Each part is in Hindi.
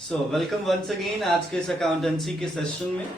वेलकम वंस अगेन आज के इस अकाउंटेंसी के सेशन में।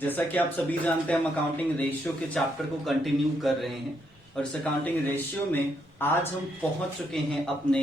जैसा कि आप सभी जानते हैं, हम अकाउंटिंग रेशियो के चैप्टर को कंटिन्यू कर रहे हैं और इस अकाउंटिंग रेशियो में आज हम पहुंच चुके हैं अपने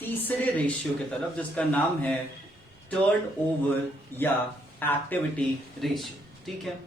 तीसरे रेशियो की तरफ, जिसका नाम है टर्नओवर या एक्टिविटी रेशियो। ठीक है,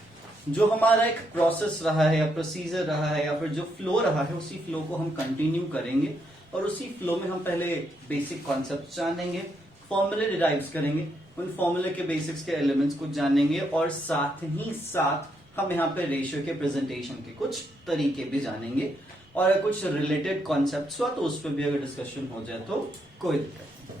जो हमारा एक प्रोसेस रहा है या प्रोसीजर रहा है या फिर जो फ्लो रहा है, उसी फ्लो को हम कंटिन्यू करेंगे और उसी फ्लो में हम पहले बेसिक कॉन्सेप्ट जानेंगे, फॉर्मूले डिराइव्स करेंगे, उन फॉर्मूले के बेसिक्स के एलिमेंट्स को जानेंगे और साथ ही साथ हम यहाँ पे रेशियो के प्रेजेंटेशन के कुछ तरीके भी जानेंगे और कुछ रिलेटेड कॉन्सेप्ट्स हुआ तो उस पर भी अगर डिस्कशन हो जाए तो कोई दिक्कत नहीं।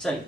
चलिए,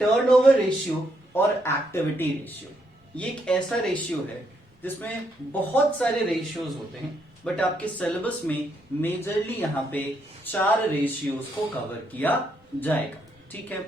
टर्नओवर रेशियो और एक्टिविटी रेशियो ये एक ऐसा रेशियो है जिसमें बहुत सारे रेशियोज होते हैं, बट आपके सिलेबस में मेजरली यहाँ पे 4 रेशियोज को कवर किया जाएगा। ठीक है,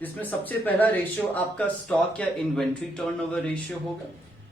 जिसमें सबसे पहला रेशियो आपका स्टॉक या इन्वेंट्री टर्नओवर रेशियो होगा,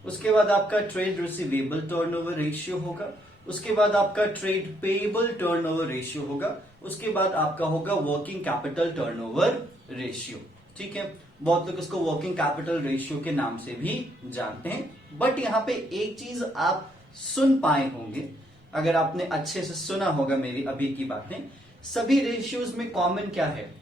उसके बाद आपका ट्रेड रिसीवेबल टर्नओवर रेशियो होगा, उसके बाद आपका ट्रेड पेएबल टर्नओवर रेशियो होगा, उसके बाद आपका होगा वर्किंग कैपिटल टर्नओवर रेशियो। ठीक है, बहुत लोग इसको वर्किंग कैपिटल रेशियो के नाम से भी जानते हैं, बट यहाँ पे एक चीज आप सुन पाए होंगे, अगर आपने अच्छे से सुना होगा मेरी अभी की बातें, सभी रेशियोज में कॉमन क्या है?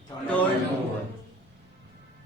टर्नओवर।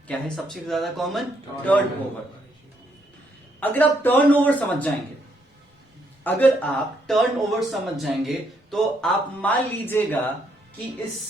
क्या है सबसे ज्यादा कॉमन? टर्नओवर। अगर आप टर्नओवर समझ जाएंगे, अगर आप टर्नओवर समझ जाएंगे तो आप मान लीजिएगा कि इस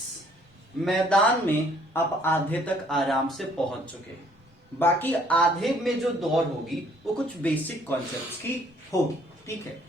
मैदान में आप आधे तक आराम से पहुंच चुके हैं। बाकी आधे में जो दौड़ होगी वो कुछ बेसिक कॉन्सेप्ट्स की होगी। ठीक है,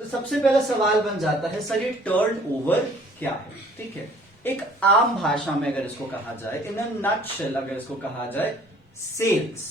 तो सबसे पहला सवाल बन जाता है, सर ये टर्नओवर क्या है? ठीक है, एक आम भाषा में अगर इसको कहा जाए, इन अ नटशेल अगर इसको कहा जाए, सेल्स।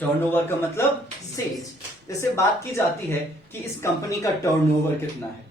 टर्नओवर का मतलब सेल्स। जैसे बात की जाती है कि इस कंपनी का टर्नओवर कितना है,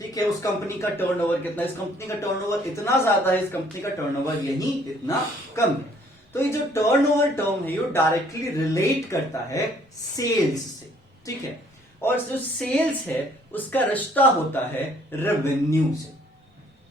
ठीक है, उस कंपनी का टर्नओवर कितना है, इस कंपनी का टर्नओवर इतना ज्यादा है, इस कंपनी का टर्नओवर यही इतना कम है। तो ये जो टर्नओवर टर्म है ये डायरेक्टली रिलेट करता है सेल्स से। ठीक है, और जो सेल्स है उसका रिश्ता होता है रेवेन्यू से।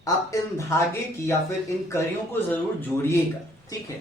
आप इन धागे की या फिर इन कड़ियों को जरूर जोड़िएगा। ठीक है,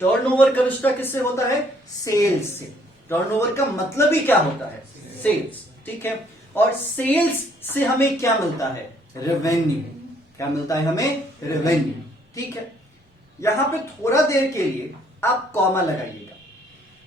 टर्नओवर का रिश्ता किससे होता है? सेल्स से। टर्नओवर का मतलब ही क्या होता है? सेल्स। ठीक है, और सेल्स से हमें क्या मिलता है? रेवेन्यू। क्या मिलता है हमें? रेवेन्यू। ठीक है, यहां पे थोड़ा देर के लिए आप कॉमा लगाइएगा।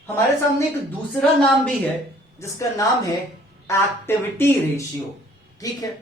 हमारे सामने एक दूसरा नाम भी है जिसका नाम है एक्टिविटी रेशियो। ठीक है,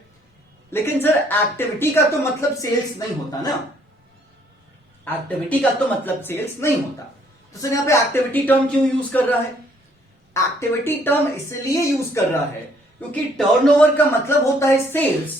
लेकिन सर एक्टिविटी का तो मतलब सेल्स नहीं होता ना, एक्टिविटी का तो मतलब सेल्स नहीं होता, तो सर यहां पे एक्टिविटी टर्म क्यों यूज कर रहा है? एक्टिविटी टर्म इसलिए यूज कर रहा है क्योंकि टर्नओवर का मतलब होता है सेल्स,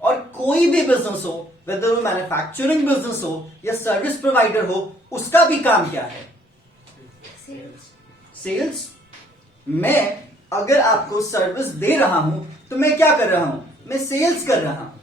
और कोई भी बिजनेस हो, वेदर वो मैन्युफैक्चरिंग बिजनेस हो या सर्विस प्रोवाइडर हो, उसका भी काम क्या है? सेल्स। मैं अगर आपको सर्विस दे रहा हूं तो मैं क्या कर रहा हूं? मैं सेल्स कर रहा हूं।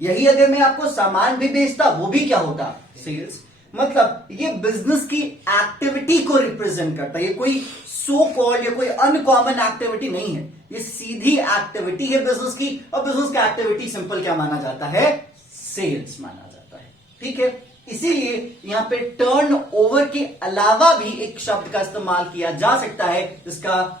यही अगर मैं आपको सामान भी बेचता, वो भी क्या होता? सेल्स। मतलब ये बिजनेस की एक्टिविटी को रिप्रेजेंट करता है। ये कोई सो कॉल्ड या कोई अनकॉमन एक्टिविटी नहीं है, ये सीधी एक्टिविटी है बिजनेस की, और बिजनेस की एक्टिविटी सिंपल क्या माना जाता है? सेल्स माना जाता है। ठीक है, इसीलिए यहां पे टर्न ओवर के अलावा भी एक शब्द का इस्तेमाल किया जा सकता है जिसका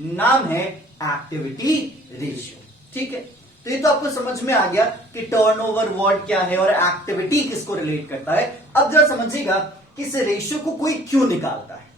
नाम है एक्टिविटी रेशियो। ठीक है, तो ये तो आपको समझ में आ गया कि टर्नओवर वर्ड क्या है और एक्टिविटी किसको रिलेट करता है। अब जरा समझिएगा कि इस रेशियो को कोई क्यों निकालता है,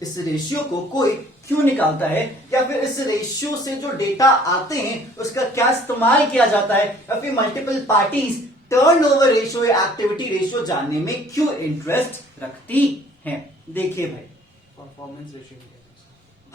इस रेशियो को कोई क्यों निकालता है, या फिर इस रेशियो से जो डेटा आते हैं उसका क्या इस्तेमाल किया जाता है, या फिर मल्टीपल पार्टीज टर्नओवर रेशियो या एक्टिविटी रेशियो जानने में क्यों इंटरेस्ट रखती हैं। देखिए भाई, परफॉर्मेंस रेशियो,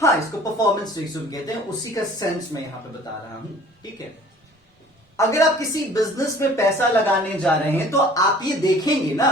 हाँ इसको परफॉर्मेंस रेशियो कहते हैं, उसी का सेंस मैं यहां पे बता रहा हूं। ठीक है, अगर आप किसी बिजनेस में पैसा लगाने जा रहे हैं तो आप ये देखेंगे ना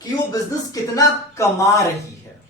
कि वो बिजनेस कितना कमा रही है।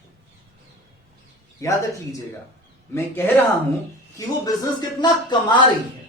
याद रख लीजिएगा, मैं कह रहा हूं कि वो बिजनेस कितना कमा रही है,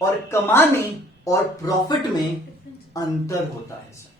और कमाने और प्रॉफिट में अंतर होता है सर।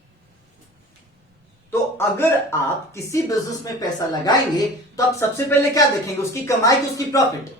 तो अगर आप किसी बिजनेस में पैसा लगाएंगे तो आप सबसे पहले क्या देखेंगे? उसकी कमाई कि उसकी प्रॉफिट?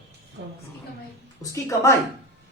उसकी कमाई।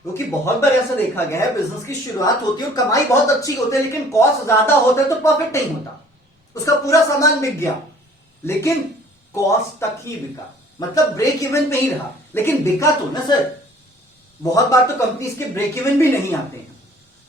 क्योंकि बहुत बार ऐसा देखा गया है, बिजनेस की शुरुआत होती है और कमाई बहुत अच्छी होती है, लेकिन कॉस्ट ज्यादा होता है तो प्रॉफिट नहीं होता। उसका पूरा सामान बिक गया, लेकिन कॉस्ट तक ही बिका, मतलब ब्रेक इवन पे ही रहा, लेकिन बिका तो ना सर। बहुत बार तो कंपनीज के ब्रेक इवन भी नहीं आते हैं,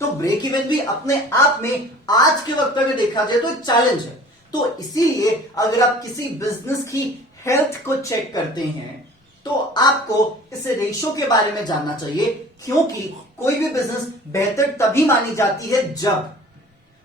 तो ब्रेक इवन भी अपने आप में आज के वक्त अगर देखा जाए तो एक चैलेंज है। तो इसीलिए अगर आप किसी बिजनेस की हेल्थ को चेक करते हैं तो आपको इस रेशो के बारे में जानना चाहिए, क्योंकि कोई भी बिजनेस बेहतर तभी मानी जाती है जब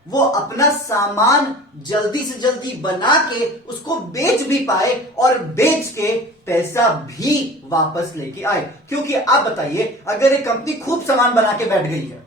वो अपना सामान जल्दी से जल्दी बना के उसको बेच भी पाए और बेच के पैसा भी वापस लेके आए। क्योंकि आप बताइए, अगर एक कंपनी खूब सामान बना के बैठ गई है,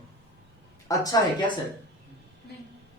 अच्छा है क्या सर?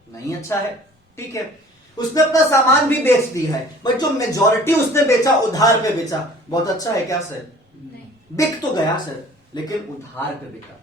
नहीं अच्छा है, ठीक है। उसने अपना सामान भी बेच दिया है, बट जो मेजॉरिटी उसने बेचा उधार पे बेचा, बहुत अच्छा है क्या सर? नहीं। बिक तो गया सर, लेकिन उधार पे बिका।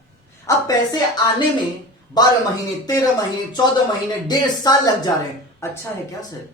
अब पैसे आने में 12 महीने, 13 महीने, 14 महीने, 1.5 साल लग जा रहे हैं, अच्छा है क्या सर?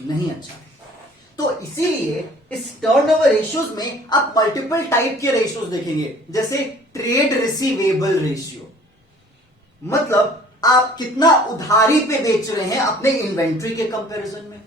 नहीं अच्छा है। तो इसीलिए इस टर्नओवर रेशियोज में आप मल्टीपल टाइप के रेशियोज देखेंगे, जैसे ट्रेड रिसीवेबल रेशियो, मतलब आप कितना उधारी पे बेच रहे हैं अपने इन्वेंट्री के कंपैरिजन में।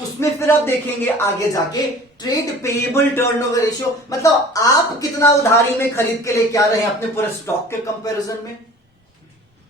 उसमें फिर आप देखेंगे आगे जाके ट्रेड पेएबल टर्नओवर रेशियो, मतलब आप कितना उधारी में खरीद के लेके आ रहे हैं अपने पूरे स्टॉक के कंपैरिजन में,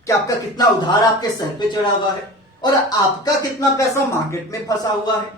कि आपका कितना उधार आपके सर पे चढ़ा हुआ है और आपका कितना पैसा मार्केट में फंसा हुआ है।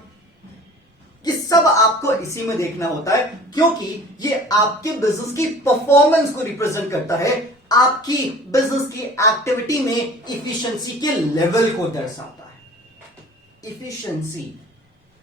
ये सब आपको इसी में देखना होता है, क्योंकि ये आपके बिजनेस की परफॉर्मेंस को रिप्रेजेंट करता है, आपकी बिजनेस की एक्टिविटी में इफिशिएंसी के लेवल को दर्शाता है।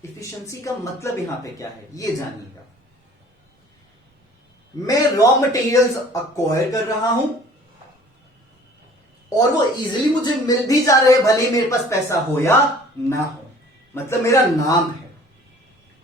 इफिशिएंसी का मतलब यहां पे क्या है ये जानिएगा। मैं रॉ मटेरियल्स अक्वायर कर रहा हूं और वो इजीली मुझे मिल भी जा रहे हैं, भले मेरे पास पैसा हो या ना हो, मतलब मेरा नाम है,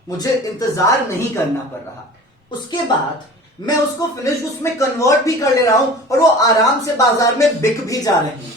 मुझे इंतजार नहीं करना पड़ रहा। उसके बाद मैं उसको फिनिश उसमें कन्वर्ट भी कर ले रहा हूं और वो आराम से बाजार में बिक भी जा रहे हैं,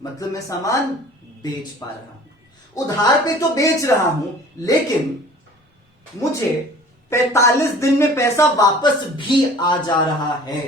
मतलब मैं सामान बेच पा रहा हूं। उधार पे तो बेच रहा हूं, लेकिन मुझे 45 दिन में पैसा वापस भी आ जा रहा है,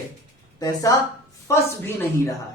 पैसा फंस भी नहीं रहा है।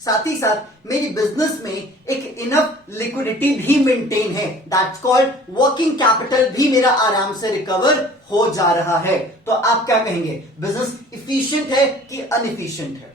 साथ ही साथ मेरी बिजनेस में एक इनफ लिक्विडिटी भी मेंटेन है, दैट्स कॉल्ड वर्किंग कैपिटल भी मेरा आराम से रिकवर हो जा रहा है। तो आप क्या कहेंगे, बिजनेस इफिशिएंट है कि अनइफिशिएंट है?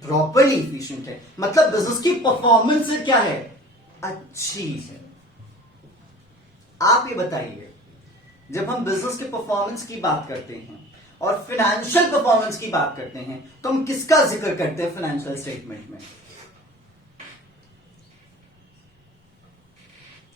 प्रॉपरली इफिशिएंट है, मतलब बिजनेस की परफॉर्मेंस क्या है? अच्छी है। आप ये बताइए, जब हम बिजनेस के परफॉर्मेंस की बात करते हैं और फाइनेंशियल परफॉर्मेंस की बात करते हैं तो हम किसका जिक्र करते हैं फाइनेंशियल स्टेटमेंट में?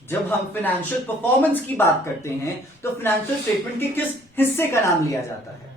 जब हम फाइनेंशियल परफॉर्मेंस की बात करते हैं तो फाइनेंशियल स्टेटमेंट के किस हिस्से का नाम लिया जाता है?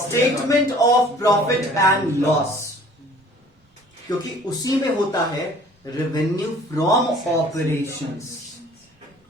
Statement of profit and loss, क्योंकि उसी में होता है revenue from operations,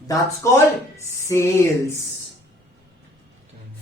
that's called sales.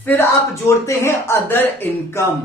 फिर आप जोड़ते हैं अदर इनकम,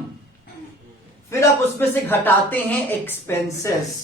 फिर आप उसमें से घटाते हैं एक्सपेंसेस,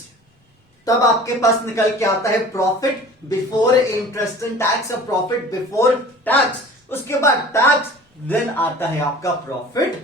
तब आपके पास निकल के आता है profit before interest and tax और प्रॉफिट बिफोर टैक्स। उसके बाद टैक्स, देन आता है आपका प्रॉफिट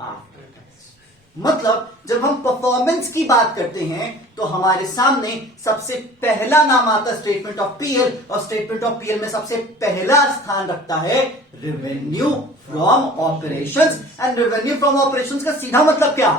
आफ्टर टैक्स। मतलब जब हम परफॉर्मेंस की बात करते हैं तो हमारे सामने सबसे पहला नाम आता है स्टेटमेंट ऑफ पीएल, और स्टेटमेंट ऑफ पीएल में सबसे पहला स्थान रखता है revenue from operations. And revenue from operations का सीधा मतलब क्या?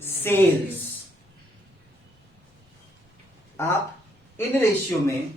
सेल्स। आप इन रेशियो में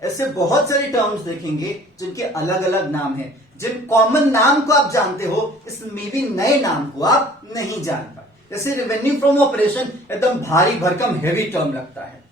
ऐसे बहुत सारे टर्म्स देखेंगे जिनके अलग अलग नाम हैं। जिन कॉमन नाम को आप जानते हो, इस मे भी नए नाम को आप नहीं जान पाए। जैसे रेवेन्यू फ्रॉम ऑपरेशन एकदम भारी भरकम हेवी टर्म लगता है,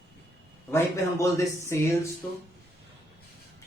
वहीं पे हम बोल दे सेल्स, तो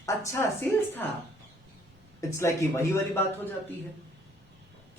अच्छा सेल्स था, इट्स लाइक वही वाली बात हो जाती है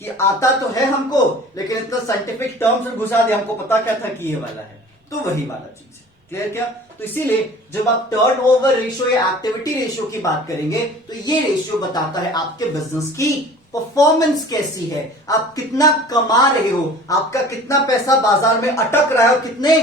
कि आता तो है हमको, लेकिन इतना साइंटिफिक टर्म्स में घुसा दिया, हमको पता क्या था कि ये वाला है, तो वही वाला चीज है। क्लियर क्या? तो इसीलिए जब आप टर्नओवर रेशियो या एक्टिविटी रेशियो की बात करेंगे तो ये रेशियो बताता है आपके बिजनेस की परफॉर्मेंस कैसी है, आप कितना कमा रहे हो, आपका कितना पैसा बाजार में अटक रहा है और कितने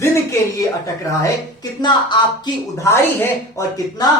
दिन के लिए अटक रहा है, कितना आपकी उधारी है और कितना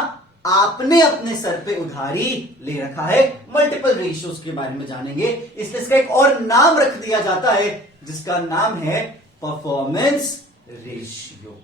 आपने अपने सर पे उधारी ले रखा है। मल्टीपल रेशियोज के बारे में जानेंगे, इसलिए इसका एक और नाम रख दिया जाता है जिसका नाम है परफॉर्मेंस रेशियो।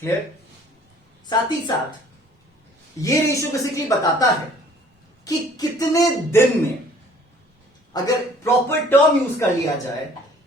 क्लियर? साथ ही साथ ये रेशियो बेसिकली बताता है कि कितने दिन में, अगर प्रॉपर टर्म यूज कर लिया जाए,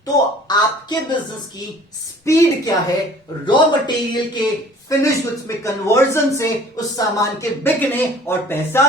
तो आपके बिजनेस की स्पीड क्या है रॉ मटेरियल के फिनिश गुड्स में कन्वर्जन से उस सामान के बिकने और पैसा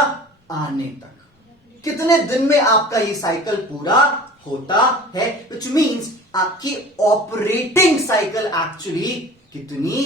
आने तक। कितने दिन में आपका ये साइकिल पूरा होता है, विच मीन्स आपकी ऑपरेटिंग साइकिल एक्चुअली कितनी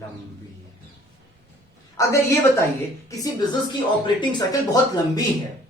लंबी है। अगर ये बताइए किसी बिजनेस की ऑपरेटिंग साइकिल बहुत लंबी है,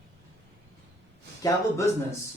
क्या वो बिजनेस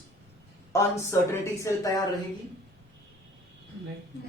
अनसर्टेनिटी से तैयार रहेगी?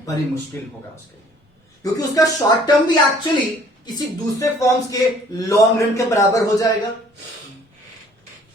बड़ी मुश्किल होगा उसके लिए, क्योंकि उसका शॉर्ट टर्म भी एक्चुअली किसी दूसरे फॉर्म्स के लॉन्ग रन के बराबर हो जाएगा।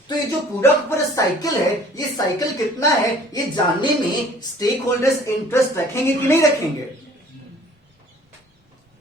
तो ये जो पूरा साइकिल है, ये साइकिल कितना है, ये जानने में स्टेक होल्डर्स इंटरेस्ट रखेंगे कि नहीं रखेंगे?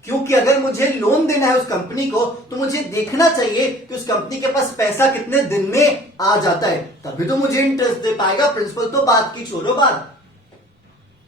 क्योंकि अगर मुझे लोन देना है उस कंपनी को, तो मुझे देखना चाहिए कि उस कंपनी के पास पैसा कितने दिन में आ जाता है, तभी तो मुझे इंटरेस्ट दे पाएगा। प्रिंसिपल तो बात की छोड़ो बात।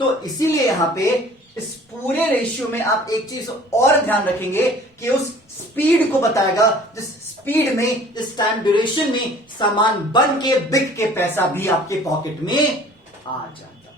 तो इसीलिए यहां पे इस पूरे रेशियो में आप एक चीज और ध्यान रखेंगे कि उस स्पीड को बताएगा जिस स्पीड में, जिस टाइम ड्यूरेशन में सामान बन के बिक के पैसा भी आपके पॉकेट में आ जाता है।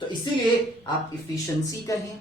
तो इसीलिए आप इफिशिएंसी कहें,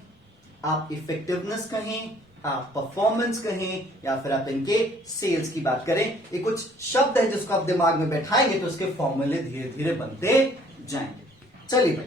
आप इफेक्टिवनेस कहें, आप परफॉर्मेंस कहें, या फिर आप इनके सेल्स की बात करें, ये कुछ शब्द है जिसको आप दिमाग में बैठाएंगे तो उसके फॉर्मूले धीरे धीरे बनते जाएंगे। चलिए भाई,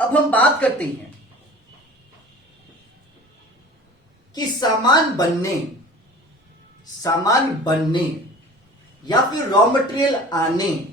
अब हम बात करते हैं कि सामान बनने या फिर रॉ मटेरियल आने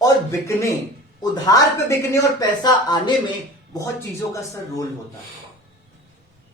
और बिकने, उधार पे बिकने और पैसा आने में बहुत चीजों का सर रोल होता है।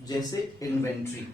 जैसे इन्वेंट्री,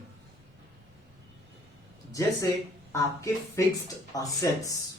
जैसे आपके फिक्स्ड असेट्स,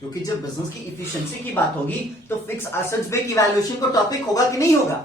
क्योंकि जब बिजनेस की इफिशिएंसी की बात होगी तो फिक्स एसेट्स में इवैल्यूएशन का टॉपिक होगा कि नहीं होगा?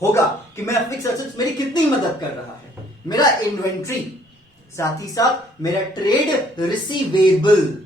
होगा कि मेरा फिक्स एसेट्स मेरी कितनी मदद कर रहा है, मेरा इन्वेंट्री, साथ ही साथ मेरा ट्रेड रिसीवेबल।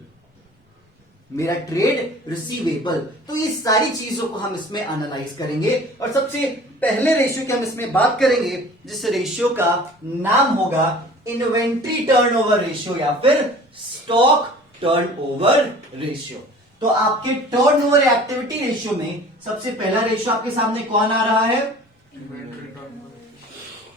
तो ये सारी चीजों को हम इसमें एनालाइज करेंगे और सबसे पहले रेशियो की हम इसमें बात करेंगे जिस रेशियो का नाम होगा इन्वेंट्री टर्नओवर रेशियो या फिर स्टॉक टर्नओवर रेशियो। तो आपके टर्नओवर एक्टिविटी रेशियो में सबसे पहला रेशियो आपके सामने कौन आ रहा है?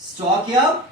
स्टॉक या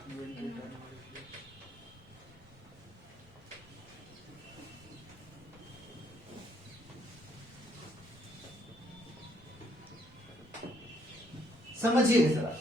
समझिए जरा,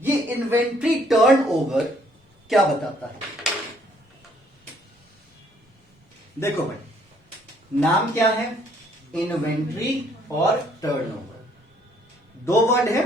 ये इन्वेंट्री टर्नओवर क्या बताता है? देखो भाई, नाम क्या है? इन्वेंट्री और टर्नओवर, दो वर्ड है।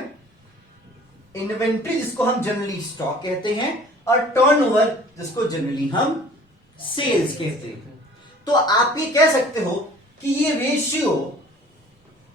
इन्वेंट्री जिसको हम जनरली स्टॉक कहते हैं और टर्नओवर जिसको जनरली हम सेल्स कहते हैं। तो आप ये कह सकते हो कि ये रेशियो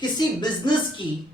किसी बिजनेस की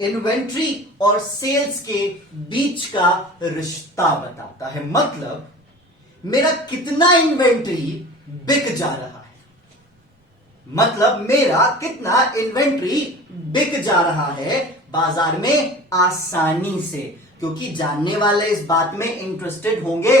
इन्वेंट्री और सेल्स के बीच का रिश्ता बताता है। मतलब मेरा कितना इन्वेंट्री बिक जा रहा है, मतलब मेरा कितना इन्वेंट्री बिक जा रहा है बाजार में आसानी से, क्योंकि जानने वाले इस बात में इंटरेस्टेड होंगे।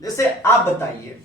जैसे आप बताइए,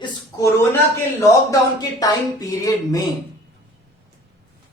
इस कोरोना के लॉकडाउन के टाइम पीरियड में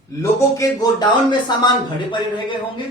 लोगों के गोडाउन में सामान भरे पड़े रह गए होंगे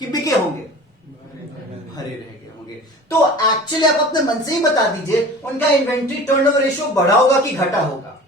कि बिके होंगे? भरे रह गए होंगे। तो एक्चुअली आप अपने मन से ही बता दीजिए, उनका इन्वेंट्री टर्नओवर रेशियो बढ़ा होगा कि घटा होगा?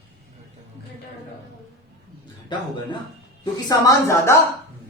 घटा होगा ना, क्योंकि सामान ज्यादा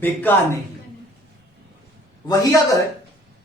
बिका नहीं। वही अगर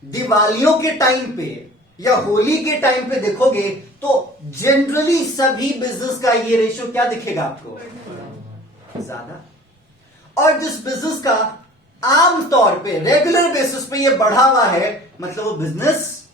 दिवालियों के टाइम पे या होली के टाइम पे देखोगे तो जनरली सभी बिजनेस का ये रेशियो क्या दिखेगा आपको? ज्यादा। और जिस बिजनेस का आम तौर पे रेगुलर बेसिस पे ये बढ़ा हुआ है, मतलब वो बिजनेस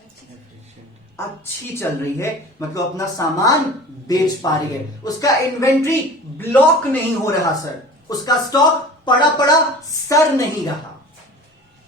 अच्छी चल रही है, मतलब अपना सामान बेच पा रही है, उसका इन्वेंट्री ब्लॉक नहीं हो रहा सर, उसका स्टॉक पड़ा पड़ा सर नहीं रहा,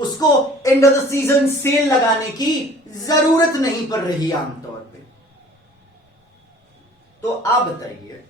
उसको end of the season cell लगाने की जरूरत नहीं पड़ रही आमतौर पे। तो आप बताइए,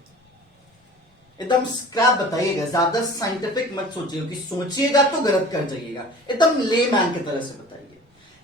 एकदम स्क्रैप बताइएगा, ज्यादा साइंटिफिक मत सोचिए कि सोचिएगा तो गलत कर जाइएगा। एकदम लेमैन की तरह से बताइए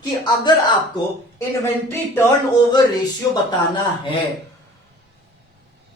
कि अगर आपको इन्वेंट्री टर्नओवर रेशियो बताना है,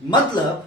मतलब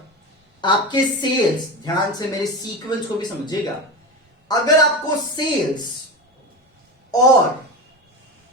आपके सेल्स, ध्यान से मेरे सीक्वेंस को भी समझिएगा, अगर आपको सेल्स और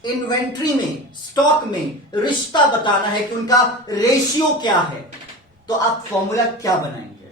इन्वेंट्री में, स्टॉक में रिश्ता बताना है कि उनका रेशियो क्या है, तो आप फॉर्मूला क्या बनाएंगे?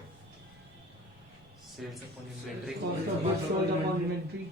Sales upon inventory. Cost of goods sold upon inventory.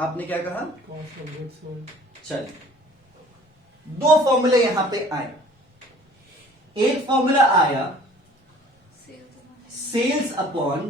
आपने क्या कहा? Cost of goods sold. चलिए, दो फॉर्मूले यहां पे आए। एक फॉर्मूला आया सेल्स अपॉन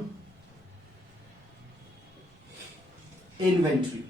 इन्वेंट्री,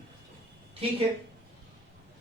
ठीक है।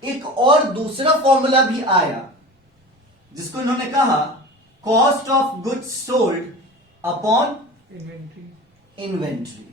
एक और दूसरा फॉर्मूला भी आया जिसको इन्होंने कहा cost of goods sold upon inventory. Inventory.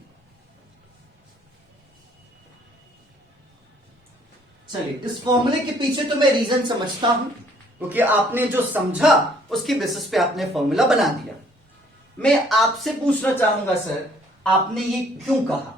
चलिए, इस फॉर्मूले के पीछे तो मैं रीजन समझता हूं, क्योंकि आपने जो समझा उसकी बेसिस पे आपने फॉर्मूला बना दिया। मैं आपसे पूछना चाहूंगा सर, आपने ये क्यों कहा?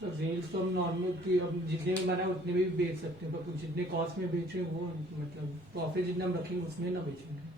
तो सेल्स तो हम नॉर्मल अब जितने में बना है उतने में भी बेच सकते हैं, पर जितने कॉस्ट में बेच रहे हैं वो मतलब प्रॉफिट जितना हम रखेंगे उसमें ना बेचेंगे।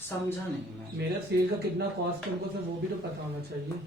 समझा नहीं मैं। मेरा सेल का कितना कॉस्ट है हमको सर वो भी तो पता होना चाहिए।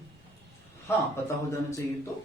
हाँ, पता हो जाना चाहिए। तो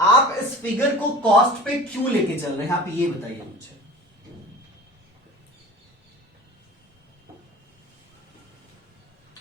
आप इस फिगर को कॉस्ट पे क्यों लेके चल रहे हैं, आप ये बताइए मुझे।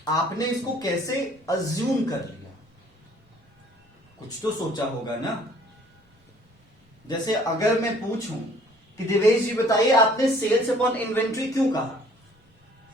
आपने इसको कैसे अज्यूम कर लिया? कुछ तो सोचा होगा ना। जैसे अगर मैं पूछूं कि दिवेश जी बताइए, आपने सेल्स अपॉन इन्वेंट्री क्यों कहा?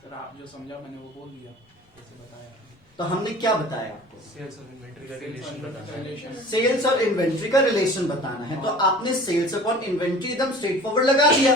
सर आप जो समझा मैंने वो बोल दिया, जैसे बताया। तो हमने क्या बताया आपको? सेल्स और इन्वेंट्री का रिलेशन बताना है। सेल्स और इन्वेंट्री का रिलेशन बताना है, तो आपने सेल्स अपॉन इन्वेंट्री एकदम स्ट्रेट फॉरवर्ड लगा दिया,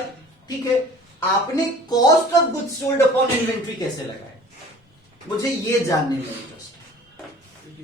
ठीक है। आपने cost of goods sold upon inventory कैसे लगाया? मुझे ये जानने में इंटरेस्ट है। क्योंकि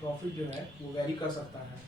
प्रॉफिट जो है वो वेरी कर सकता है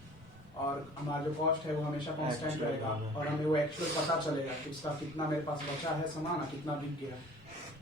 और हमारा जो कॉस्ट है वो हमेशा कांस्टेंट Actual रहेगा, होगा। और हमें वो एक्चुअल पता चलेगा कि उसका कितना मेरे पास बचा है सामान और कितना बिक गया,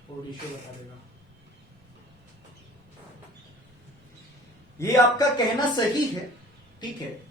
वो रेशियो बता देगा। ये आपका कहना सही है, ठीक है,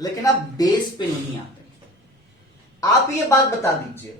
लेकिन आप बेस पे नहीं आते। आप ये बात बता दीजिए,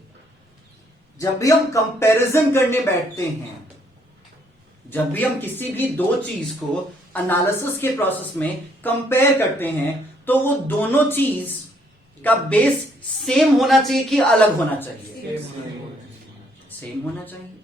जब भी हम कंपैरिजन करने बैठते हैं, जब भी हम किसी भी दो चीज को एनालिसिस के प्रोसेस में कंपेयर करते हैं, तो वो दोनों चीज का बेस सेम होना चाहिए कि अलग होना चाहिए? सेम होना चाहिए।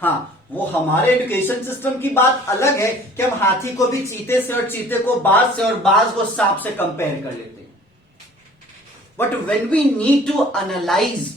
हाँ, वो हमारे एजुकेशन सिस्टम की बात अलग है कि हम हाथी को भी चीते से और चीते को बाज से और बाज को सांप से कंपेयर कर लेते हैं। But when we need to analyze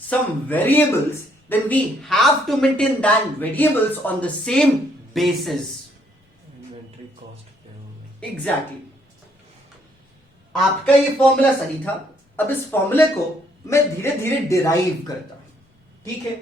some variables, then we have to maintain that variables on the same basis. Inventory cost पे होगा। Exactly. आपका ये फॉर्मूला सही था। अब इस फॉर्मूले को मैं धीरे धीरे डिराइव करता हूं, ठीक है।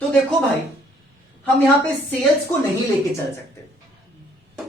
तो देखो भाई, हम यहां पे सेल्स को नहीं लेके चल सकते,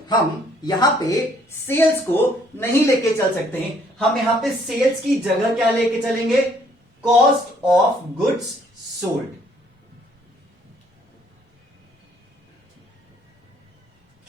हम यहां पे सेल्स को नहीं लेके चल सकते हैं। हम यहां पे सेल्स की जगह क्या लेके चलेंगे? Cost of goods sold.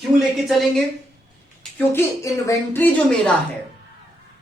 क्यों लेके चलेंगे? क्योंकि इन्वेंट्री जो मेरा है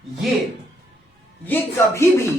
ये कभी भी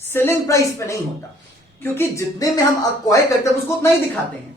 सेलिंग प्राइस पे नहीं होता, क्योंकि जितने में हम अक्वायर करते हैं उसको उतना ही दिखाते हैं।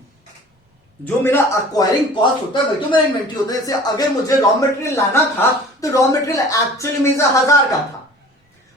जो मेरा अक्वायरिंग कॉस्ट होता है वही तो मेरा इन्वेंट्री होता है। जैसे अगर मुझे रॉ मटेरियल लाना था तो रॉ मटेरियल एक्चुअली में 1000 का था,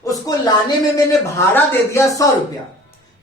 उसको लाने में मैंने भाड़ा दे दिया 100 रुपया,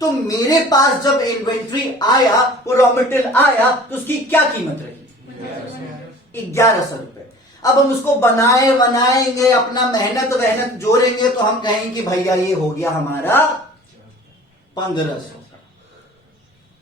तो मेरे पास जब इन्वेंट्री आया, वो रॉ मटेरियल आया, तो उसकी क्या कीमत रही? 1100 रुपए। अब हम उसको बनाएंगे, अपना मेहनत जोड़ेंगे, तो हम कहेंगे कि भैया ये हो गया हमारा 1500 का।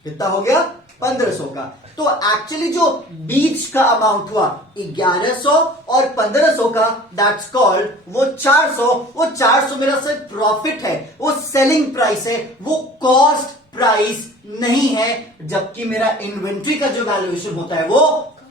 कितना हो गया? 1500 का। तो एक्चुअली जो बीच का अमाउंट हुआ 1100 और 1500 का, दैट्स कॉल्ड वो 400। वो 400 मेरा सिर्फ प्रॉफिट है, वो सेलिंग प्राइस है, वो कॉस्ट प्राइस नहीं है, जबकि मेरा इन्वेंट्री का जो वैल्यूएशन होता है वो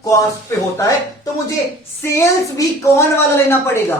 कॉस्ट पे होता है। तो मुझे सेल्स भी कौन वाला लेना पड़ेगा?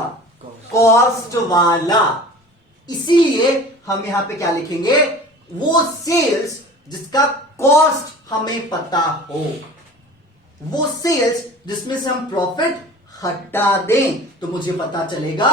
कॉस्ट वाला। इसीलिए हम यहां पे क्या लिखेंगे? वो सेल्स जिसका कॉस्ट हमें पता हो, वो सेल्स जिसमें से हम प्रॉफिट हटा दें, तो मुझे पता चलेगा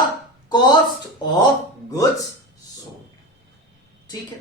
कॉस्ट ऑफ गुड्स सोल्ड। ठीक है,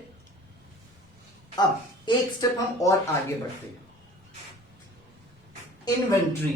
अब एक स्टेप हम और आगे बढ़ते हैं। इन्वेंट्री।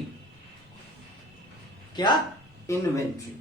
क्या? इन्वेंट्री।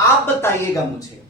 आप बताइएगा मुझे,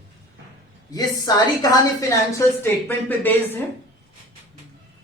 ये सारी कहानी फाइनेंशियल स्टेटमेंट पे बेस्ड है,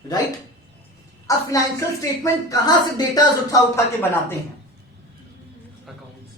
राइट? अब फाइनेंशियल स्टेटमेंट कहां से डेटा उठा उठा के बनाते हैं? Accounts,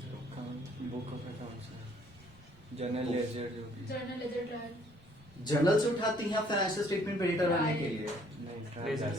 book of accounts, journal ledger जो भी जर्नल लेजर ट्रायल जर्नल से उठाती हैं फाइनेंशियल स्टेटमेंट पे डेटा बनाने के लिए? नहीं लेजर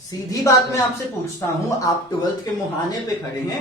सीधी बात मैं आपसे पूछता हूं, आप 12th के मुहाने पे खड़े हैं,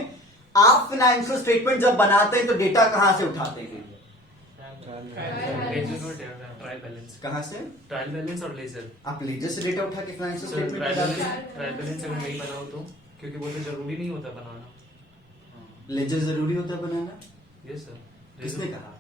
आप फाइनेंशियल स्टेटमेंट जब बनाते हैं तो डेटा कहां से उठाते हैं? ट्रायल बैलेंस, कहां से? ट्रायल बैलेंस और लेजर। आप लेजर से डेटा उठा के फाइनेंशियल ट्रायल स्टेटमेंट डालते हैं? बैलेंस अगर नहीं बनाओ तो, क्योंकि वो तो जरूरी नहीं होता बनाना। लेजर जरूरी होता है बनाना? Yes sir. किसने कहा?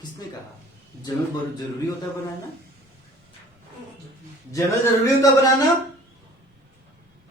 किसने कहा जर्नल जरूरी होता है बनाना? जर्नल जरूरी होता है बनाना?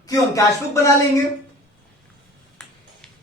क्यों? कैश बुक बना लेंगे।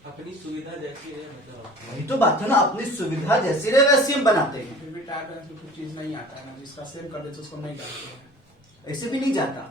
अपनी सुविधा जैसी है, मतलब वही तो बात है ना, अपनी सुविधा जैसी रहे वैसी हम बनाते हैं। फिर भी ट्रायल बैलेंस में कुछ चीज नहीं आता है ना, जिसका सेव कर देते उसको नहीं डालते हैं। ऐसे भी नहीं जाता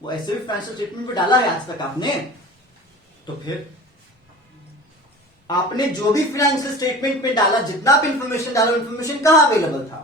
वो, ऐसे भी फाइनेंशियल स्टेटमेंट में डाला है आज तक आपने? तो फिर आपने जो भी फाइनेंशियल स्टेटमेंट में डाला, जितना भी इंफॉर्मेशन डाला, इंफॉर्मेशन कहां अवेलेबल था?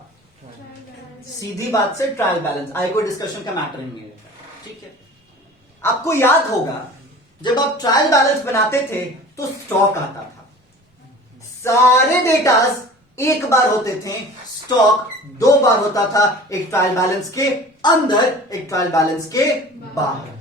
सीधी बात से ट्रायल बैलेंस। आई कोई डिस्कशन का मैटर नहीं है, ठीक है? आपको याद होगा जब आप ट्रायल बैलेंस बनाते थे तो स्टॉक आता था, सारे डेटास एक बार होते थे, स्टॉक दो बार होता था, एक ट्रायल बैलेंस के अंदर, एक ट्रायल बैलेंस के बाहर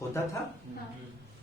होता था।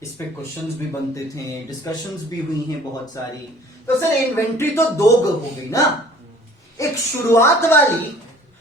इस पे क्वेश्चंस भी बनते थे, डिस्कशंस भी हुई हैं बहुत सारी। तो सर इन्वेंट्री तो दो हो गई ना, एक शुरुआत वाली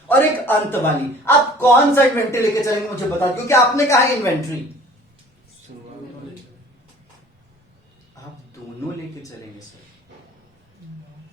और एक अंत वाली। आप कौन सा इन्वेंट्री लेके चलेंगे मुझे बता दो, क्योंकि आपने कहा है इन्वेंट्री। आप दोनों लेके चलेंगे सर,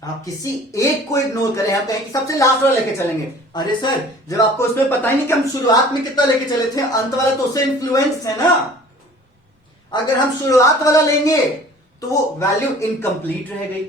आप किसी एक को इग्नोर करें, आप कहें कि सबसे लास्ट वाला लेके चलेंगे। अरे सर, जब आपको उसमें पता ही नहीं कि हम शुरुआत में कितना लेके चले थे, अंत वाला तो उससे इन्फ्लुएंस है ना। अगर हम शुरुआत वाला लेंगे तो वो वैल्यू इनकम्प्लीट रह गई,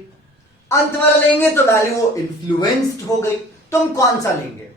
अंत वाला लेंगे तो वैल्यू वो इन्फ्लुएंस्ड हो गई। तो हम कौन सा लेंगे?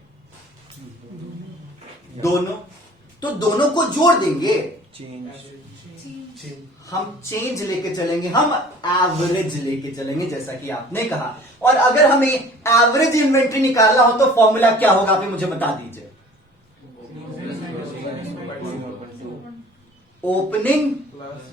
दोनों। तो दोनों को जोड़ देंगे, हम चेंज लेके चलेंगे, हम एवरेज लेके चलेंगे, जैसा कि आपने कहा। और अगर हमें एवरेज इन्वेंट्री निकालना हो तो फॉर्मूला क्या होगा, आप मुझे बता दीजिए। Opening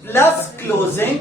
plus closing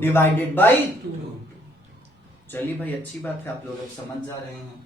divided by 2। चलिए भाई, अच्छी बात है, आप लोग अब समझ जा रहे हैं।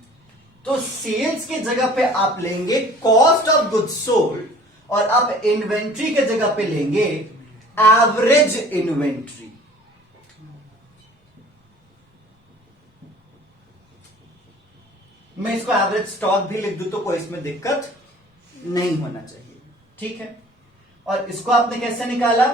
तो सेल्स के जगह पे आप लेंगे कॉस्ट ऑफ गुड्स सोल्ड, और आप इन्वेंट्री के जगह पे लेंगे एवरेज इन्वेंट्री। मैं इसको एवरेज स्टॉक भी लिख दूं तो कोई इसमें दिक्कत नहीं होना चाहिए, ठीक है? और इसको आपने कैसे निकाला?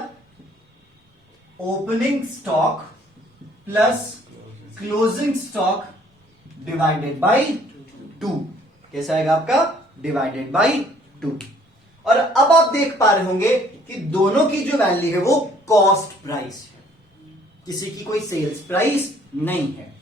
Opening stock plus closing stock divided by 2। कैसा आएगा आपका? Divided by 2। और अब आप देख पा रहे होंगे कि दोनों की जो वैल्यू है वो कॉस्ट प्राइस है, किसी की कोई सेल्स प्राइस नहीं है।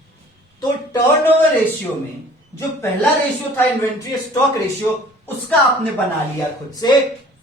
तो टर्नओवर रेशियो में जो पहला रेशियो था इन्वेंट्री स्टॉक रेशियो, उसका आपने बना लिया खुद से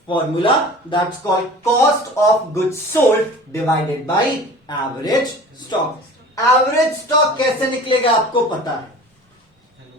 formula, that's called cost of goods sold divided by average stock. Average stock कैसे निकलेगा आपको पता है,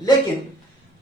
लेकिन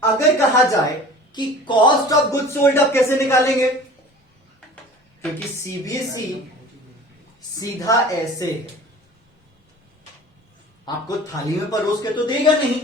अगर कहा जाए कि कॉस्ट ऑफ गुड्स सोल्ड आप कैसे निकालेंगे, क्योंकि सीबीएसई सीधा ऐसे है, आपको थाली में परोस के तो देगा नहीं,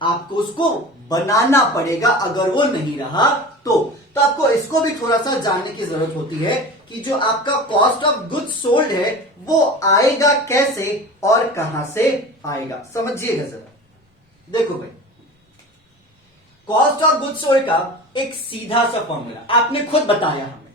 आपको उसको बनाना पड़ेगा। अगर वो नहीं रहा तो तो आपको इसको भी थोड़ा सा जानने की जरूरत होती है कि जो आपका कॉस्ट ऑफ गुड्स सोल्ड है वो आएगा कैसे और कहां से आएगा। समझिएगा जरा, देखो भाई, कॉस्ट ऑफ गुड्स सोल्ड का एक सीधा सा फॉर्मूला आपने खुद बताया हमें।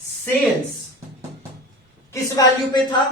सेल्स किस वैल्यू पे था?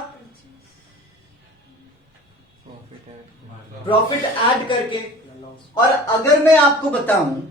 प्रॉफिट ऐड करके। और अगर मैं आपको बताऊं,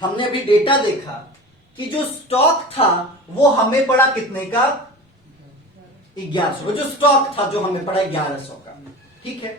हमने अभी डेटा देखा कि जो स्टॉक था वो हमें पड़ा कितने का? 1100। जो स्टॉक था जो हमें पड़ा 1100 का, ठीक है।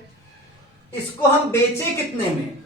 इसको हम बेचे कितने में?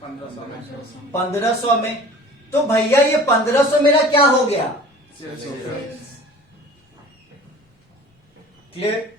1500 में। तो भैया ये 1500 मेरा क्या हो गया? क्लियर?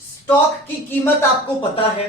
स्टॉक की कीमत आपको पता है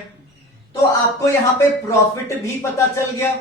तो आपको यहां पे प्रॉफिट भी पता चल गया।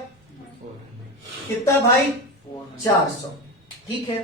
कितना भाई? 400। ठीक है,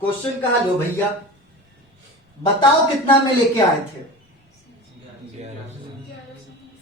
क्वेश्चन कहा लो भैया, बताओ कितना में लेके आए थे?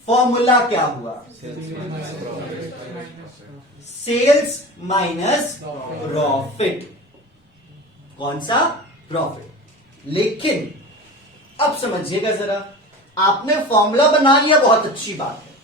फॉर्मूला क्या हुआ? Sales minus profit. कौन सा? प्रॉफिट। लेकिन अब समझिएगा जरा, आपने फॉर्मूला बना लिया, बहुत अच्छी बात है।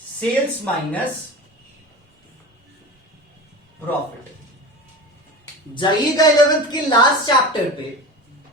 Sales minus profit. जाइएगा 11th की लास्ट चैप्टर पे,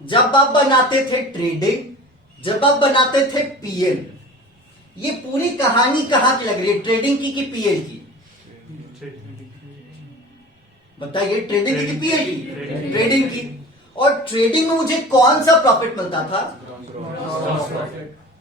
जब आप बनाते थे ट्रेडिंग, जब आप बनाते थे पीएल, ये पूरी कहानी कहां की लग रही है? ट्रेडिंग की कि पीएल की? बताइए, ट्रेडिंग की कि पीएल की? ट्रेडिंग की। और ट्रेडिंग में मुझे कौन सा प्रॉफिट मिलता था?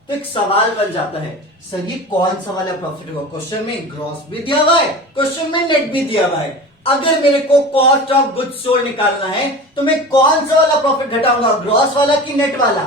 तो एक सवाल बन जाता है, सर ये कौन सा वाला प्रॉफिट होगा? क्वेश्चन में ग्रॉस भी दिया हुआ है, क्वेश्चन में नेट भी दिया हुआ है। अगर मेरे को कॉस्ट ऑफ गुड्स सोल्ड निकालना है तो मैं कौन सा वाला प्रॉफिट घटाऊंगा? ग्रॉस वाला कि नेट वाला?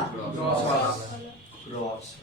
ग्रॉस।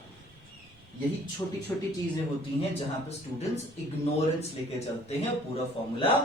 यही छोटी छोटी चीजें होती हैं जहां पर स्टूडेंट्स इग्नोरेंस लेके चलते हैं और पूरा फॉर्मूला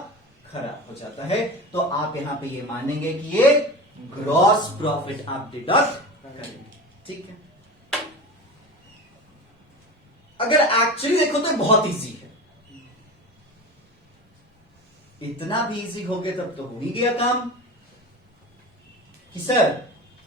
खराब हो जाता है। तो आप यहां पे ये मानेंगे कि ये ग्रॉस प्रॉफिट आप डिडक्ट करेंगे, ठीक है। अगर एक्चुअली देखो तो बहुत इजी है, इतना भी इजी हो गया तब तो हो ही गया काम कि sir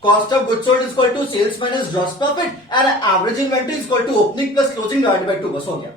cost of goods sold is equal to sales minus gross profit and average inventory is equal to opening plus closing divided by 2, बस हो गया।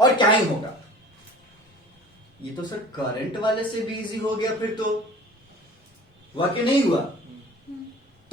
और क्या ही होगा? ये तो सर करंट वाले से भी इजी हो गया फिर तो, हुआ कि नहीं हुआ?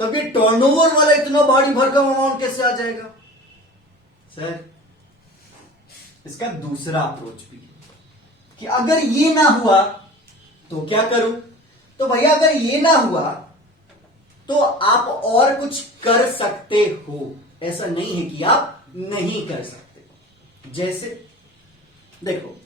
तब ये टर्नओवर वाला इतना भारी भरकम अमाउंट कैसे आ जाएगा? सर इसका दूसरा अप्रोच भी है कि अगर ये ना हुआ तो क्या करूं? तो भैया अगर ये ना हुआ तो आप और कुछ कर सकते हो, ऐसा नहीं है कि आप नहीं कर सकते। जैसे देखो,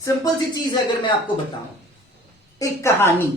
सिंपल सी चीज है, अगर मैं आपको बताऊं एक कहानी,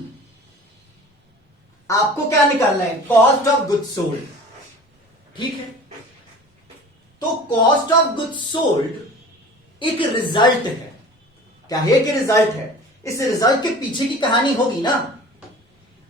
आपको क्या निकालना है? कॉस्ट ऑफ गुड्स सोल्ड, ठीक है। तो कॉस्ट ऑफ गुड्स सोल्ड एक रिजल्ट है। क्या है? कि रिजल्ट है। इस रिजल्ट के पीछे की कहानी होगी ना।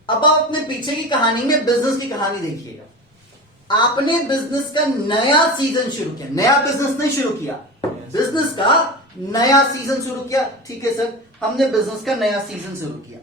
अब आप अपने पीछे की कहानी में बिजनेस की कहानी देखिएगा। आपने बिजनेस का नया सीजन शुरू किया, नया बिजनेस नहीं शुरू किया, बिजनेस का नया सीजन शुरू किया, ठीक है सर, हमने बिजनेस का नया सीजन शुरू किया।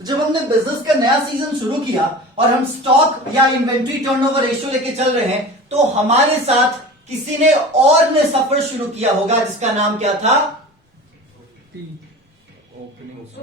तो जब हमने बिजनेस का नया सीजन शुरू किया और हम स्टॉक या इन्वेंट्री टर्नओवर रेशियो लेके चल रहे हैं, तो हमारे साथ किसी ने और ने सफर शुरू किया होगा जिसका नाम क्या था?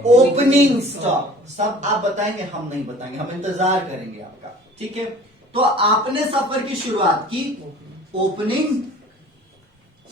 Opening stock. सब आप बताएंगे, हम नहीं बताएंगे, हम इंतजार करेंगे आपका, ठीक है। तो आपने सफर की शुरुआत की ओपनिंग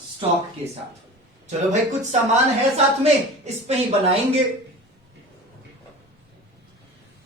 स्टॉक के साथ। चलो भाई, कुछ सामान है साथ में, इस पे ही बनाएंगे।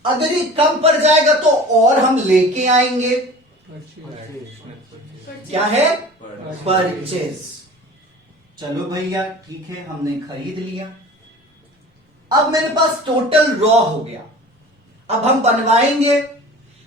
अगर ये कम पड़ जाएगा तो और हम लेके आएंगे। क्या है? परचेज। चलो भैया ठीक है, हमने खरीद लिया। अब मेरे पास टोटल रॉ हो गया। अब हम बनवाएंगे।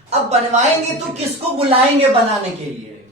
अब बनवाएंगे तो किसको बुलाएंगे बनाने के लिए?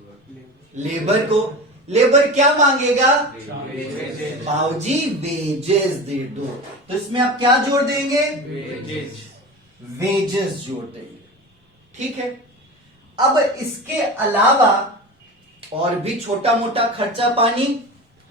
लेबर को। लेबर क्या मांगेगा? बाबूजी वेजेस दे दो। तो इसमें आप क्या जोड़ देंगे? वेजेस जोड़ देंगे, ठीक है। अब इसके अलावा और भी छोटा मोटा खर्चा पानी,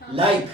लाइक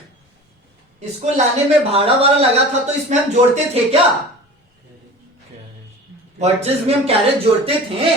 इसको लाने में भाड़ा वाड़ा लगा था तो इसमें हम जोड़ते थे क्या? परचेज में हम कैरेज जोड़ते थे?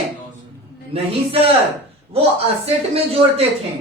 नहीं सर, वो असेट में जोड़ते थे।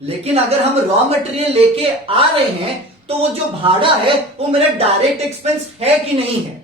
लेकिन अगर हम रॉ मटेरियल लेके आ रहे हैं तो वो जो भाड़ा है वो मेरा डायरेक्ट एक्सपेंस है कि नहीं है?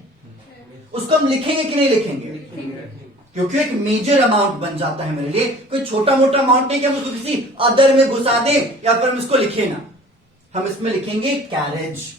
उसको हम लिखेंगे कि नहीं लिखेंगे? क्योंकि एक मेजर अमाउंट बन जाता है मेरे लिए। कोई छोटा मोटा अमाउंट नहीं कि हम उसको किसी अदर में घुसा दें या फिर हम इसको लिखे ना। हम इसमें लिखेंगे कैरेज।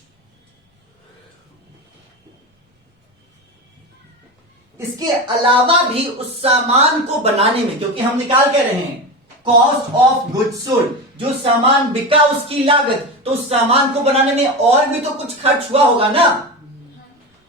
इसके अलावा भी उस सामान को बनाने में, क्योंकि हम निकाल के रहे हैं कॉस्ट ऑफ गुड्स सोल्ड, जो सामान बिका उसकी लागत, तो उस सामान को बनाने में और भी तो कुछ खर्च हुआ होगा ना।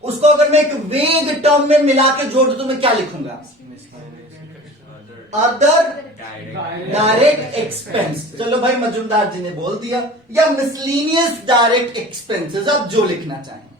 उसको अगर मैं एक वेग टर्म में मिला के जोड़ दूं तो मैं क्या लिखूंगा? Other direct expense. चलो भाई, मजुमदार जी ने बोल दिया, या मिसलेनियस डायरेक्ट एक्सपेंसेस, आप जो लिखना चाहें।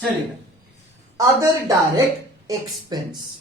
चलिए, अदर डायरेक्ट एक्सपेंस,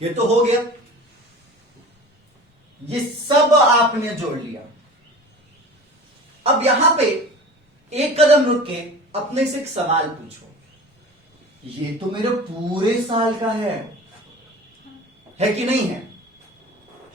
ये तो हो गया। ये सब आपने जोड़ लिया। अब यहां पे एक कदम रुक के अपने से एक सवाल पूछो, ये तो मेरे पूरे साल का है कि नहीं है?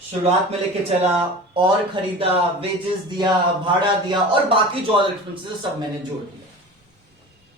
शुरुआत में लेके चला और खरीदा, वेजेस दिया, भाड़ा दिया और बाकी जो अदर एक्सपेंसेस सब मैंने जोड़ दिया।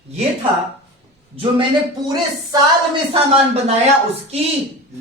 ये था जो मैंने पूरे साल में सामान बनाया उसकी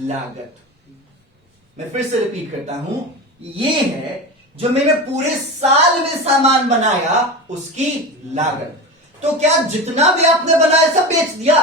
लागत। मैं फिर से रिपीट करता हूं, ये है जो मैंने पूरे साल में सामान बनाया उसकी लागत। तो क्या जितना भी आपने बनाया सब बेच दिया?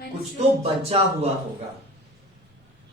कुछ तो बचा हुआ होगा,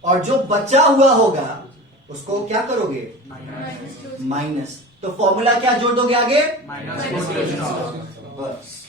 और जो बचा हुआ होगा उसको क्या करोगे? माइनस। तो फॉर्मूला क्या जोड़ दोगे आगे? बस,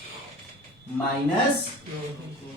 माइनस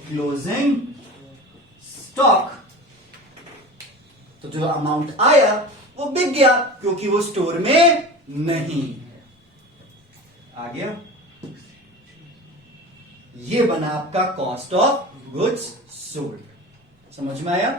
क्लोजिंग स्टॉक। तो जो अमाउंट आया वो बिक गया क्योंकि वो स्टोर में नहीं है। आ गया? ये बना आपका कॉस्ट ऑफ गुड्स सोल्ड। समझ में आया?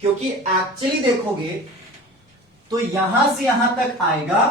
क्योंकि एक्चुअली देखोगे तो यहां से यहां तक आएगा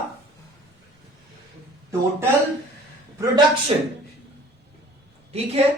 टोटल प्रोडक्शन, ठीक है?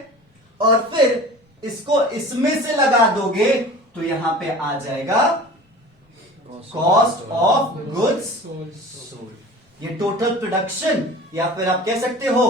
और फिर इसको इसमें से लगा दोगे तो यहां पे आ जाएगा कॉस्ट ऑफ गुड्स सोल्ड। ये टोटल प्रोडक्शन, या फिर आप कह सकते हो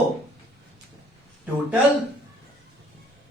टोटल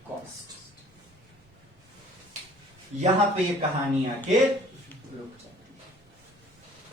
कॉस्ट। यहां पे ये कहानी आके रुक जाती है।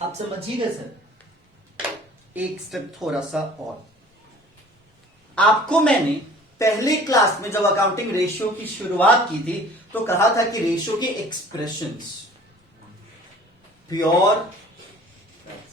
आप समझिएगा सर, एक स्टेप थोड़ा सा और। आपको मैंने पहले क्लास में जब अकाउंटिंग रेशियो की शुरुआत की थी तो कहा था कि रेशियो के expressions pure,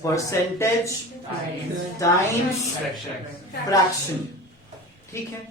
percentage times fraction, ठीक है?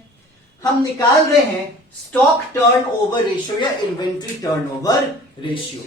हम निकाल रहे हैं स्टॉक टर्नओवर रेशियो या इन्वेंट्री टर्नओवर रेशियो।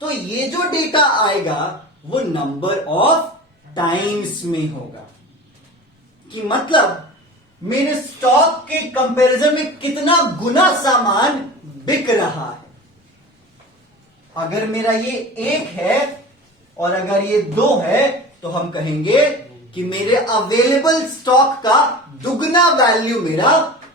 तो ये जो डेटा आएगा वो नंबर ऑफ टाइम्स में होगा, कि मतलब मेरे स्टॉक के कंपैरिजन में कितना गुना सामान बिक रहा है। अगर मेरा ये 1 है और अगर ये 2 है तो हम कहेंगे कि मेरे अवेलेबल स्टॉक का दुगना वैल्यू मेरा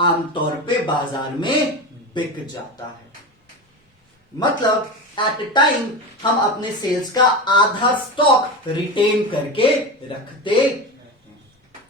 आमतौर पे बाजार में बिक जाता है। मतलब एट अ टाइम हम अपने सेल्स का आधा स्टॉक रिटेन करके रखते हैं।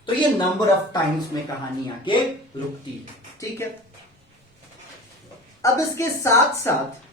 तो ये नंबर ऑफ टाइम्स में कहानी आके रुकती है, ठीक है? अब इसके साथ साथ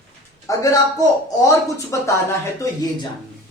अगर आपको और कुछ बताना है तो ये जानिए।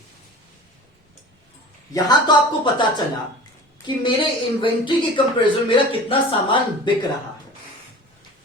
यहां तो आपको पता चला कि मेरे इन्वेंट्री के कंपैरिजन मेरा कितना सामान बिक रहा है,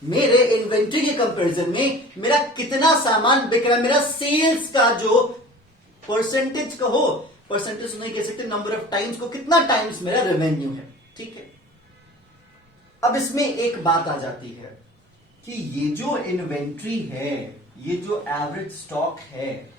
मेरे इन्वेंट्री के कंपैरिजन में मेरा कितना सामान बिक रहा है, मेरा सेल्स का जो परसेंटेज का हो, परसेंटेज नहीं कह सकते, नंबर ऑफ टाइम्स को, कितना टाइम्स मेरा रेवेन्यू है, ठीक है? अब इसमें एक बात आ जाती है कि ये जो इन्वेंट्री है, ये जो एवरेज स्टॉक है,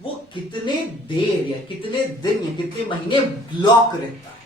वो कितने देर या कितने दिन या कितने महीने ब्लॉक रहता है।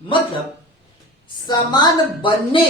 मतलब सामान बनने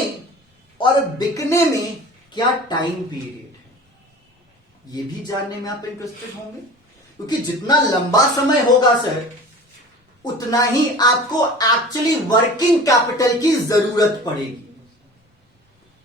और बिकने में क्या टाइम पीरियड है। ये भी जानने में आप इंटरेस्टेड होंगे, क्योंकि जितना लंबा समय होगा सर उतना ही आपको एक्चुअली वर्किंग कैपिटल की जरूरत पड़ेगी।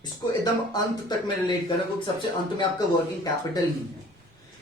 इसको एकदम अंत तक मैं रिलेट कर रहा हूं, क्योंकि सबसे अंत में आपका वर्किंग कैपिटल ही है,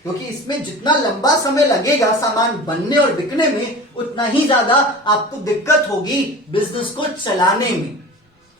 क्योंकि इसमें जितना लंबा समय लगेगा सामान बनने और बिकने में, उतना ही ज्यादा आपको दिक्कत होगी बिजनेस को चलाने में।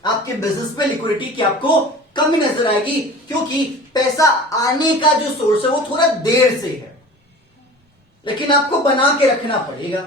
आपके बिजनेस में लिक्विडिटी की आपको कमी नजर आएगी, क्योंकि पैसा आने का जो सोर्स है वो थोड़ा देर से है, लेकिन आपको बना के रखना पड़ेगा।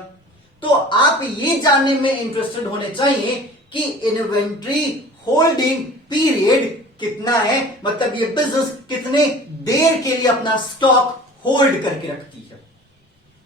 तो आप ये जानने में इंटरेस्टेड होने चाहिए कि इन्वेंट्री होल्डिंग पीरियड कितना है, मतलब ये बिजनेस कितने देर के लिए अपना स्टॉक होल्ड करके रखती है।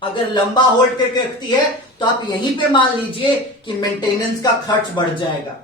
अगर लंबा होल्ड करके रखती है तो आप यहीं पे मान लीजिए कि मेंटेनेंस का खर्च बढ़ जाएगा,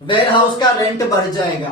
वेयर हाउस का रेंट बढ़ जाएगा,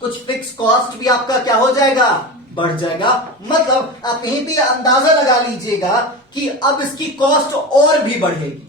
कुछ फिक्स कॉस्ट भी आपका क्या हो जाएगा, बढ़ जाएगा। मतलब आप यहीं पे अंदाजा लगा लीजिएगा कि अब इसकी कॉस्ट और भी बढ़ेगी,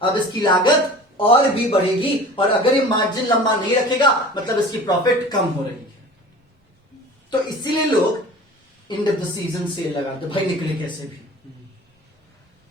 अब इसकी लागत और भी बढ़ेगी, और अगर ये मार्जिन लंबा नहीं रखेगा मतलब इसकी प्रॉफिट कम हो रही है। तो इसीलिए लोग end of the season cell लगाते, भाई निकले कैसे भी।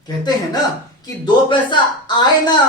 कहते हैं ना कि 2 पैसा आए ना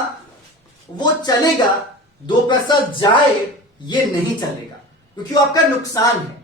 वो चलेगा, 2 पैसा जाए ये नहीं चलेगा, क्योंकि वो आपका नुकसान है।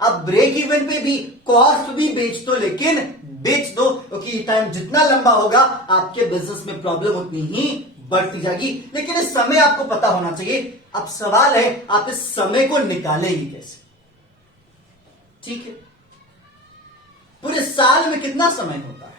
आप ब्रेक इवन पे भी कॉस्ट भी बेच दो, लेकिन बेच दो, क्योंकि टाइम जितना लंबा होगा आपके बिजनेस में प्रॉब्लम उतनी ही बढ़ती जाएगी। लेकिन इस समय आपको पता होना चाहिए। अब सवाल है आप इस समय को निकालेंगे कैसे। ठीक है, पूरे साल में कितना समय होता है,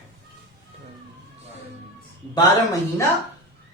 12 महीना,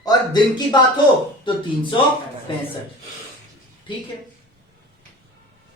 और दिन की बात हो तो 365। ठीक है,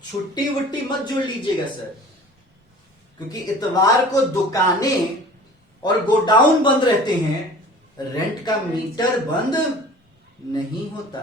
छुट्टी वुट्टी मत जोड़ लीजिएगा सर, क्योंकि इतवार को दुकानें और गोडाउन बंद रहते हैं, रेंट का मीटर बंद नहीं होता,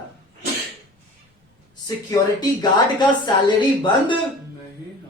सिक्योरिटी गार्ड का सैलरी बंद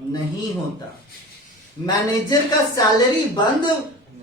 नहीं होता, मैनेजर का सैलरी बंद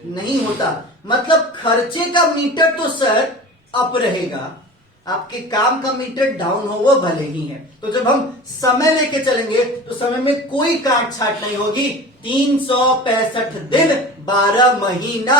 नहीं होता। मतलब खर्चे का मीटर तो सर अप रहेगा, आपके काम का मीटर डाउन हो वो भले ही है। तो जब हम समय लेके चलेंगे तो समय में कोई काट छाट नहीं होगी। 365 दिन 12 महीना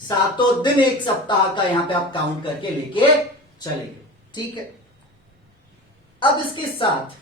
7 दिन एक सप्ताह का यहां पे आप काउंट करके लेके चलेंगे। ठीक है, अब इसके साथ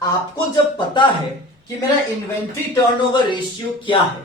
आपको जब पता है कि मेरा इन्वेंट्री टर्नओवर रेशियो क्या है,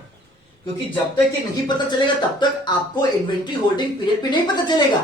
क्योंकि जब तक ये नहीं पता चलेगा तब तक आपको इन्वेंट्री होल्डिंग पीरियड पे नहीं पता चलेगा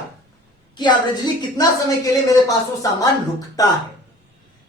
कि एवरेजली कितना समय के लिए मेरे पास वो सामान रुकता है।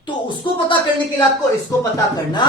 तो उसको पता करने के लिए आपको इसको पता करना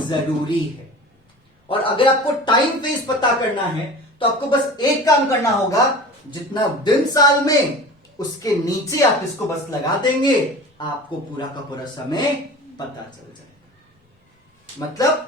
जरूरी है। और अगर आपको टाइम फेज पता करना है तो आपको बस एक काम करना होगा, जितना दिन साल में उसके नीचे आप इसको बस लगा देंगे, आपको पूरा का पूरा समय पता चल जाएगा। मतलब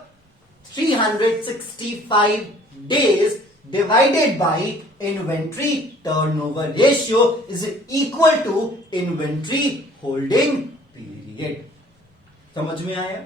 365 days divided by inventory turnover ratio is equal to inventory holding period। समझ में आया?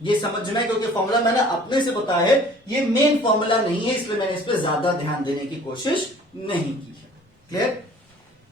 ये समझ में, क्योंकि फॉर्मूला मैंने अपने से बताया है, ये मेन फॉर्मूला नहीं है, इसलिए मैंने इस पर ज्यादा ध्यान देने की कोशिश नहीं की है। क्लियर?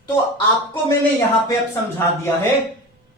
तो आपको मैंने यहां पे अब समझा दिया है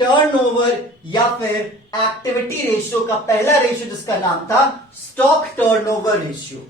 टर्नओवर या फिर एक्टिविटी रेशियो का पहला रेशियो, जिसका नाम था स्टॉक टर्नओवर रेशियो।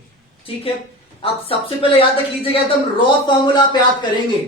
ठीक है, आप सबसे पहले याद रख लीजिएगा, एकदम रॉ फॉर्मूला आप याद करेंगे।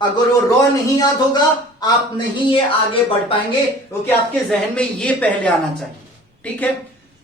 अगर वो रॉ नहीं याद होगा आप नहीं ये आगे बढ़ पाएंगे, क्योंकि आपके जहन में ये पहले आना चाहिए। ठीक है,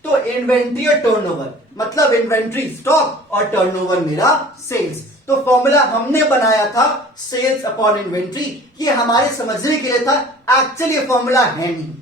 तो इन्वेंट्री और टर्नओवर मतलब इन्वेंट्री स्टॉक और टर्नओवर मेरा सेल्स। तो फॉर्मूला हमने बनाया था सेल्स अपॉन इन्वेंट्री, ये हमारे समझने के लिए था, एक्चुअली ये फॉर्मूला है नहीं।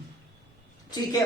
ठीक है,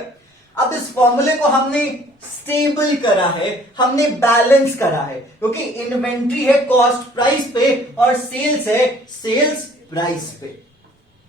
अब इस फॉर्मूले को हमने स्टेबल करा है, हमने बैलेंस करा है, क्योंकि इन्वेंट्री है कॉस्ट प्राइस पे और सेल्स है सेल्स प्राइस पे।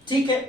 ठीक है,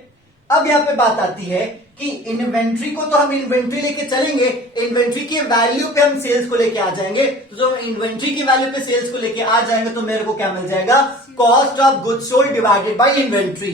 अब यहां पे बात आती है कि इन्वेंट्री को तो हम इन्वेंट्री लेके चलेंगे, इन्वेंट्री की वैल्यू पे हम सेल्स को लेके आ जाएंगे। तो जब इन्वेंट्री की वैल्यू पे सेल्स को लेके आ जाएंगे तो मेरे को क्या मिल जाएगा, cost of goods sold divided by inventory.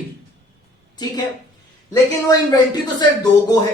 ठीक है, लेकिन वो इन्वेंट्री तो सिर्फ 2 गो है,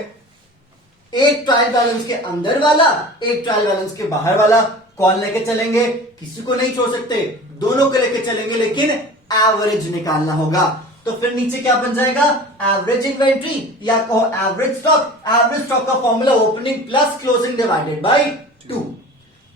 एक ट्रायल बैलेंस के अंदर वाला, एक ट्रायल बैलेंस के बाहर वाला। कौन लेके चलेंगे, किसी को नहीं छोड़ सकते, दोनों को लेके चलेंगे, लेकिन एवरेज निकालना होगा। तो फिर नीचे क्या बन जाएगा, एवरेज इन्वेंट्री या कहो एवरेज स्टॉक। एवरेज स्टॉक का formula opening plus closing divided by 2।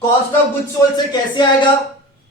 Cost of goods sold से कैसे आएगा,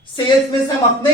सेल्स में से हम अपने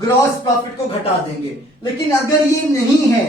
ग्रॉस प्रॉफिट को घटा देंगे। लेकिन अगर ये नहीं है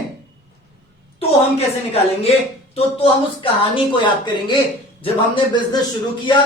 तो हम कैसे निकालेंगे, तो हम उस कहानी को याद करेंगे जब हमने बिजनेस शुरू किया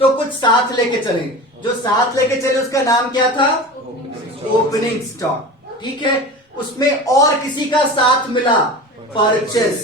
तो कुछ साथ लेके चले, जो साथ लेके चले उसका नाम क्या था, ओपनिंग स्टॉक। ठीक है, उसमें और किसी का साथ मिला, परचेस,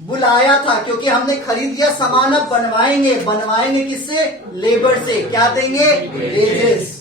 बुलाया था क्योंकि हमने खरीद लिया सामान, अब बनवाएंगे किससे, लेबर से, क्या देंगे, वेजेस।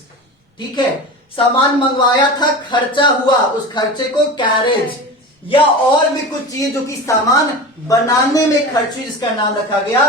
ठीक है, सामान मंगवाया था, खर्चा हुआ, उस खर्चे को कैरेज, या और भी कुछ चीज जो कि सामान बनाने में खर्च हुई जिसका नाम रखा गया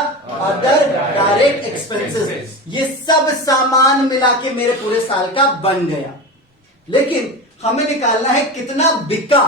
अदर डायरेक्ट एक्सपेंसेस। ये सब सामान मिला के मेरे पूरे साल का बन गया। लेकिन हमें निकालना है कितना बिका,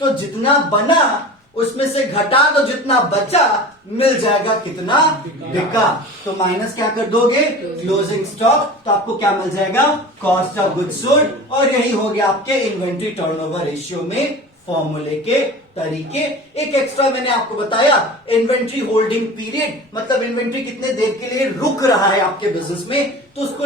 तो जितना बना उसमें से घटा तो जितना बचा मिल जाएगा कितना बिका। तो माइनस क्या कर दोगे, क्लोजिंग स्टॉक, तो आपको क्या मिल जाएगा, कॉस्ट ऑफ गुड्स सोल्ड। और यही हो गया आपके इन्वेंट्री टर्नओवर रेशियो में फॉर्मूले के तरीके। एक एक्स्ट्रा मैंने आपको बताया, इन्वेंट्री होल्डिंग पीरियड, मतलब इन्वेंट्री कितने देर के लिए रुक रहा है आपके बिजनेस में, तो उसको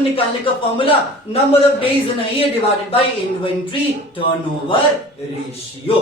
निकालने का formula number of days in a year divided by inventory turnover ratio.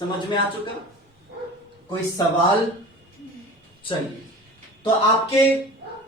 समझ में आ चुका, कोई सवाल? चलिए, तो आपके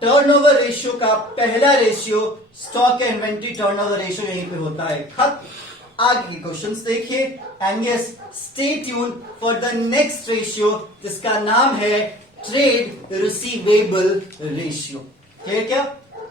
टर्नओवर रेशियो का पहला ratio stock inventory turnover ratio यहीं पे होता है खत्म। आगे के क्वेश्चंस देखिए, and yes stay tune for the next ratio जिसका नाम है ट्रेड रिसीवेबल रेशियो। ठीक है क्या?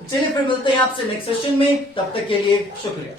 चलिए फिर मिलते हैं आपसे नेक्स्ट सेशन में, तब तक के लिए शुक्रिया।